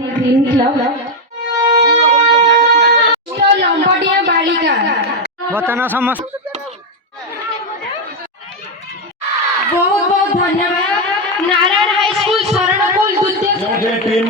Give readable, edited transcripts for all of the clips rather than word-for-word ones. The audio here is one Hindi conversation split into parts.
चक्रवर्ती ग्रीन क्लब लंबडिया बालिका बर्तमान समस्त बहुत बहुत धन्यवाद नारायण हाई स्कूल शरणकुल द्वितीय टीम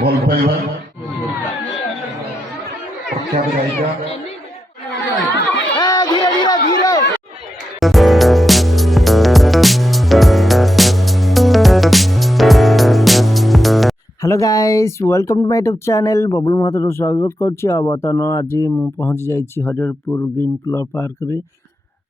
भल पाइबा प्रख्यात गायिका धीरे धीरे धीरे hello guys welcome to my YouTube channel Bablu Mahato स्वागत करछि। बर्तमान आज मु पहुँची जाइछि हरिहरपुर ग्रीन क्लब पार्क रे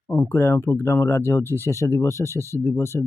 अंकुरायन प्रोग्राम आज होछि शेष दिवस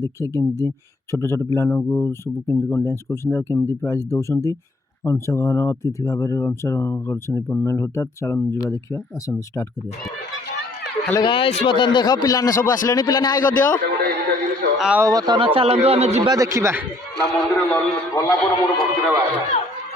देखिए केमती छोट छोट पिलानको सब केमती कोन डांस करछन केमती प्राइज दउछन्ती अंशग्रहण अतिथि भाव में अंशग्रहण करछन्ती पन्नाल होता चलन जीवा देखिया आसन स्टार्ट करिया। हेलो गाइस बर्तमान देख पिलाने सब आसले पिलाने हाई कर दियो आ बर्तमान चलतु आम जीवा देखा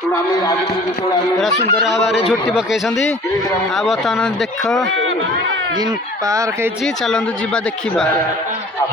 पूरा सुंदर भाव में झोटी पकई आ बर्तमान देख ग्रीन पार्क है चलतु जीवा देखा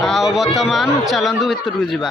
आ बर्तमान चलतु भितर को जीवा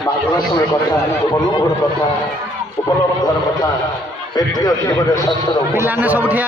पिलाने सब ठिया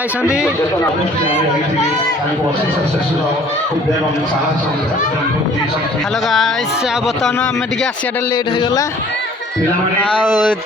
हेलो गाइस आ बर्तमान आम टे आसिया लेट हो गला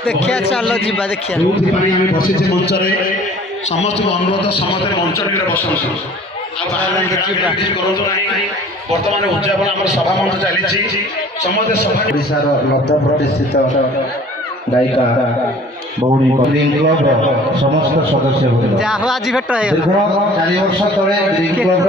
देखिया चलो जीवा देखिया समस्त अनुरोध समस्त मंच बसु बर्तमान उद्यापन आम सभा मंच चली समस्त सभा ओडिशार लता प्रतिष्ठित गायिका बौड़ी ग्रीन क्लब समस्त सदस्य आज भेट दीर्घ 4 वर्ष तले ग्रीन क्लब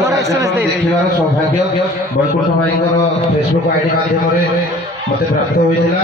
देखिबार सौभाग्य बैकुंठ भाई फेसबुक आईडी माध्यम मते प्राप्त होइतिला।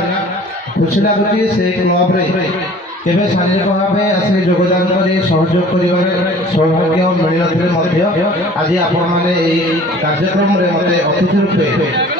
खुशी लगुची से क्लब रे केबे शारीरिक भाव आसी योगदान कर सहयोग कर सौभाग्य मिलते आज आपण मैंने कार्यक्रम में मत अतिथि रूपे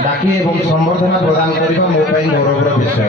डाकी एवं संबर्धना प्रदान करने मो गौरवर विषय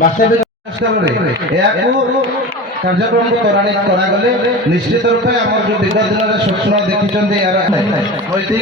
वास्तविक कार्यक्रम को त्वरान्वित करागले निश्चित रूपे आम जो विगत दिन में स्वप्न देखी यार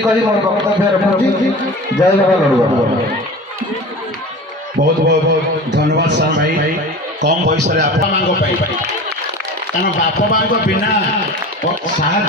कही मोर वक्तव्य रखुची। जय बाबा लड़ुआ बहुत बहुत धन्यवाद सर भाई कम बयस बापा माँ कारण बापा माँ बिना साहय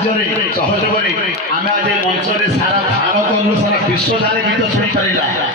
सहयोग आम आज मंच सारा भारत सारा विश्व जाने गीत शुणी पारा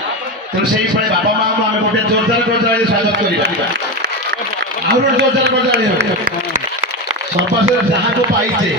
तेणु से बापा माँ को आम गोटे जोरदार कर स्वागत करवा जोरदार कर सर्वशेष जहाँ को पाइचे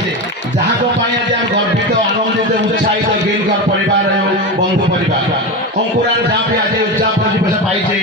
जहाँ को पाई आज गर्वित आनंदित उत्साहित ग्रीन क्लब परिवार बंधु परिवार अंकुरान जहाँ भी आज उद्यापन दिवस पाइचे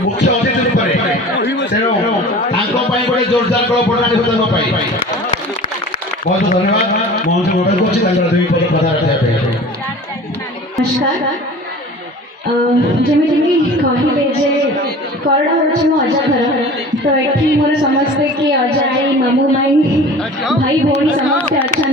मुख्य अतिथि रूप से तेणु गोटे जोरदार प्रदान बहुत धन्यवाद मंच गोटे कथा रखा। नमस्कार जमीन कहले जे कर्ण हूँ मो अजा घर तो ये मोर समस्ते किए अजा आई मामू माई भाई भौणी समस्ते अच्छा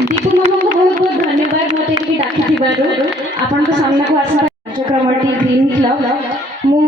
दीपू मामू को बहुत बहुत धन्यवाद मत डाकी आपण सामना को आस कार्यक्रम ग्रीन क्लब मु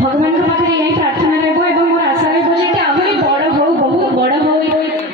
भगवान पाखे यही प्रार्थना रहा मोर आशा रही आहरी बड़ हो बहुत बड़ हो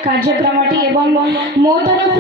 कार्यक्रम मो तरफ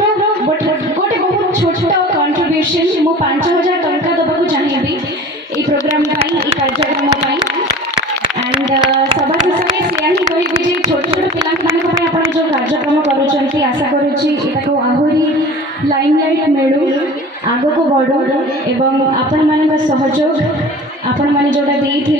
गोटे बहुत छोट कंट्रीब्यूशन मु 5000 टंका देवाक चाहिए ये प्रोग्राम ये कार्यक्रम एंड सभा शेष में से ही कहि छोट छोट पिला जो कार्यक्रम कर आशा करूँ आहरी लाइमलाइट मिलू आग को बढ़ू एवं आपण मान सहयोग आपण मैंने जोटा देते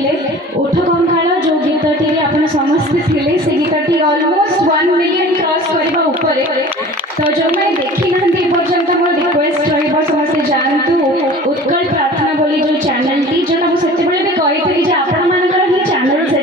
उठ कंकाल जो गीतटी आप समस्ते थे से गीतटी ऑलमोस्ट 1 मिलियन क्रॉस करने ऊपर तो जो मैं देखी ना पर्यटन मोर रिक्वेस्ट रहा समस्ते जानतु उत्कल प्रार्थना बोली जो चैनल टी जोटा मुझे कही आपण मानकर ही चैनल से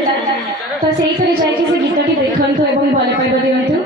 तो से जाकि से गीतटी देखु और भल पाइबा दिंतु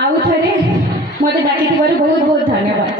आउ थे मत डाकी बहुत बहुत धन्यवाद।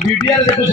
मीडिया देखुं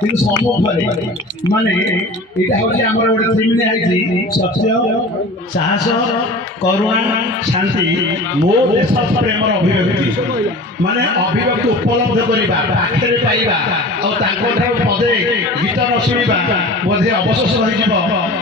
कि सम्मुखें माने यहाँ हूँ आम गोटे थीम निजी सत्य साहस करुणा शांति मो देश प्रेम अभिव्यक्ति माने अभिव्यक्ति उपलब्ध करवा पाखे पाइबा और पदे गीत न शुणा बोधे अवशेष रही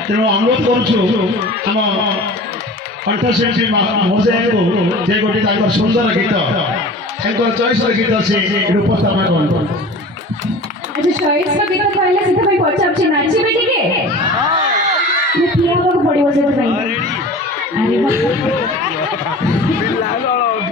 तेणु अनुरोध करुँ आम कंठशिल्पी महोदय को जे गोटे सुंदर गीत चॉइस गीत से उपस्थापन अच्छा चॉइस गीत कहले से पचार नाचे टिके अरे वाह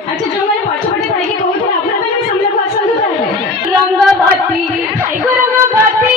अच्छा जो मैंने पछपटे थाई के कहूँ अपना पे भी समझ को आसंद था रंगवती हाय गो रंगवती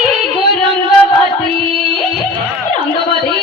रंगवती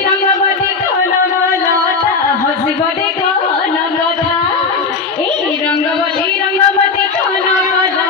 कनक लता हसी बड़े कनक लता ए रंगवती कनक लता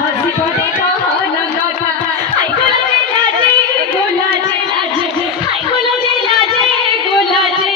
हसी बड़े कनक लता हाय गो लाजे हाय गो लाजे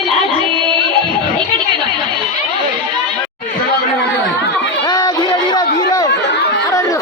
एक धीरे धीरे धीरे अरे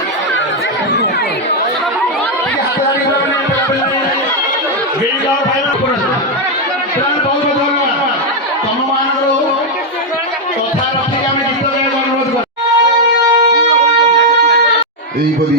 এইপରି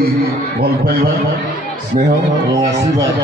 ଭଲ ପାଇବା ସ୍ନେହ ଏବଂ ଆଶୀର୍ବାଦ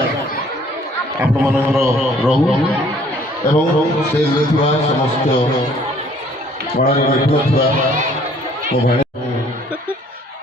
ଆପଣମାନଙ୍କର ରହୁ ଏବଂ ଷ୍ଟେଜ୍ରେ ଥିବା ସମସ୍ତ କଳାରେ ନିପୁଣ ଥିବା ମୋ ଭାଇ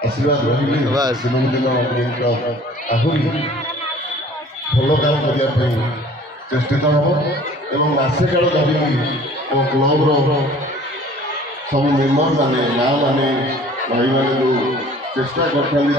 ଆଶୀର୍ବାଦ ରହିଲେ ଦିନକୁ ଦିନ ଆହୁରି ଭଲ କାମ କରିବା ପାଇଁ ଚେଷ୍ଟିତ ହେବ ଏବଂ ମାସେ କାଳ ଧରିକି ମୋ କ୍ଲବ୍ର ସବୁ ମେମ୍ବରମାନେ ମାଆମାନେ ଭାଇମାନେ ଯେଉଁ ଚେଷ୍ଟା କରିଥାନ୍ତି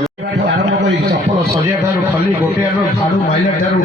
ଆରମ୍ଭ କରି ଚପଲ ସଜିବା ଠାରୁ ଖଲି ଗୋଟିଏ ଝାଡ଼ୁ ମାଇଲା ଠାରୁ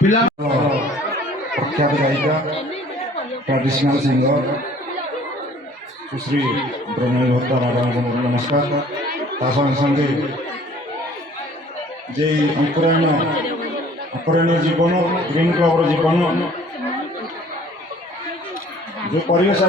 ପିଲା प्रख्यात गायिका ट्रेडिशनल सिंगर सुश्री ब्रह्मणी भट्ट मैडम को नमस्कार संगे संगे जे अंकुरायण जीवन ग्रीन क्लब जीवन जो परिवेश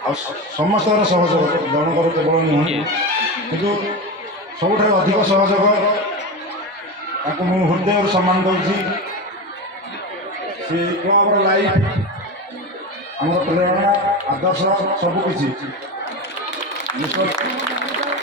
आज समस्त सहयोग जनकर केवल नुहे कि सबुठ अधिक सहयोग आपको मु हृदय सम्मान दूसरी से क्लब्र लाइफ आम प्रेरणा आदर्श सबकि मिस्टर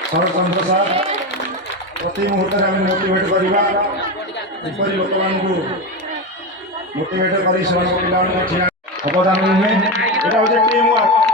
शरद चंद्र सार प्रति मुहूर्त आम मोटिवेट करवा लोक मोटिवेट कर पिला अवदान नुहे यहाँ हूँ टीम वर्क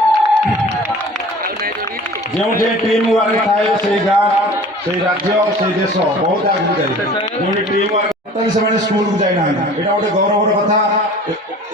जो टीम वर्क थाए से गाँव से राज्य से देश बहुत आगे जाए जो टीम वर्क से स्कूल को जाना यहाँ गोटे गौरवर कथा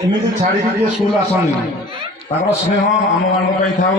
एमती छाड़ी स्कूल आसनी स्नेह आम मान था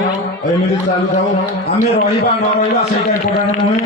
एमती चलू था आम रहा न रहा से इम्पोर्टाट नुहे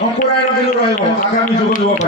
अंकुरायण दिन आगामी जुग जुग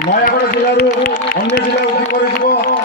नयागढ़ जिलूर अन्य जिला किपर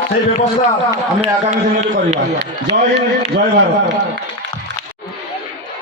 से व्यवस्था आम आगामी दिन में करवा जय हिंद जय भारत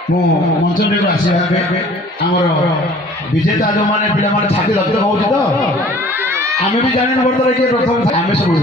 ମୁଁ ମଞ୍ଚରେ ଆସିବା ଏବେ ଆମର ବିଜେତା ଯେଉଁମାନେ ପିଲାମାନେ ଛାତି ରକ୍ତ ହେଉଛି ତ ଆମେ ବି ଜାଣିନୁ ବର୍ତ୍ତମାନ କିଏ ପ୍ରଥମ ଆମେ ସବୁ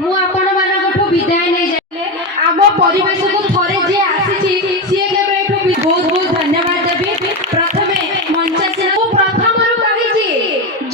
ମୁଁ ଆପଣମାନଙ୍କଠୁ ବିଦାୟ ନେଇ ଯାଇଥିଲେ ଆମ ପରିବେଶକୁ ଥରେ ଯିଏ ଆସିଛି ସିଏ କେବେ ଏଠୁ ବହୁତ ବହୁତ ଧନ୍ୟବାଦ ଦେବି ପ୍ରଥମେ ମଞ୍ଚାସୀନ ପ୍ରଥମରୁ କହିଛି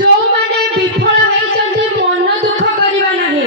ଯେଉଁମାନେ ବିଫଳ ହେଇଛନ୍ତି ମନ ଦୁଃଖ କରିବା ନାହିଁ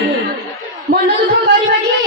ମନ ଦୁଃଖ କରିବା କି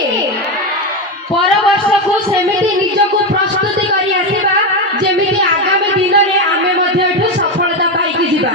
ପର ବର୍ଷକୁ ସେମିତି ନିଜକୁ ପ୍ରସ୍ତୁତି କରି ଆସିବା ଯେମିତି ଆଗାମୀ ଦିନରେ ଆମେ ମଧ୍ୟ ଏଠୁ ସଫଳତା ପାଇକି ଯିବା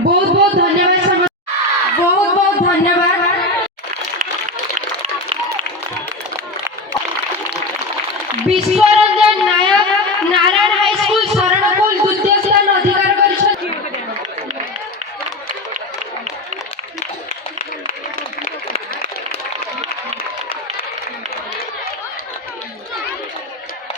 ବହୁତ ବହୁତ ଧନ୍ୟବାଦ बहुत बहुत धन्यवाद विश्वरंजन नायक नारायण हाई स्कूल शरणकुल द्वितीय स्थान अधिकार करिछथि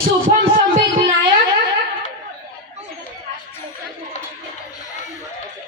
शुभम संबित नायक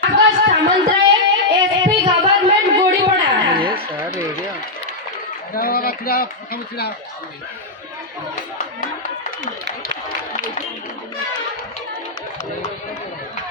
आकाश सामंतराय एसपी गवर्नमेंट गोड़ीपड़ा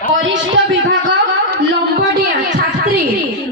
वरिष्ठ विभाग लंबडिया छात्री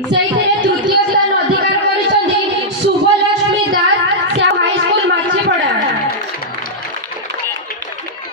से तृतीय स्थान अधिकार करिसथि शुभलक्ष्मी दास हाई स्कूल माछीपड़ा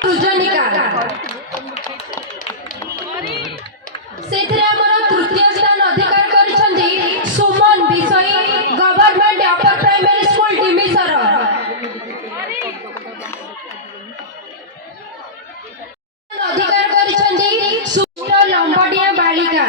रुजनिका से तृतीय स्थान अधिकार करिसथि सुमन विषय गवर्नमेंट अपर प्राइमरी स्कूल डिमिसर अधिकार करिसथि सुष्ट लंबडिया बालिका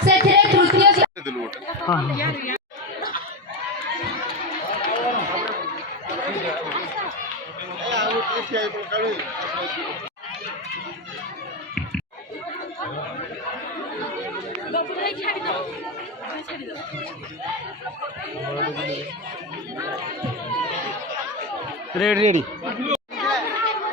से तृतीय रेडी रेडी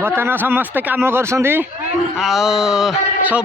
बर्तमान समस्ते काम कर सब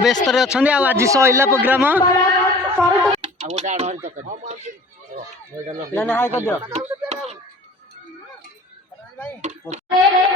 व्यस्त अच्छा आज सैला प्रोग्राम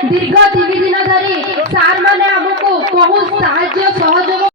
दीर्घ 3 दिन धरी सार मैंने आमको बहुत साहाय्य सहयोग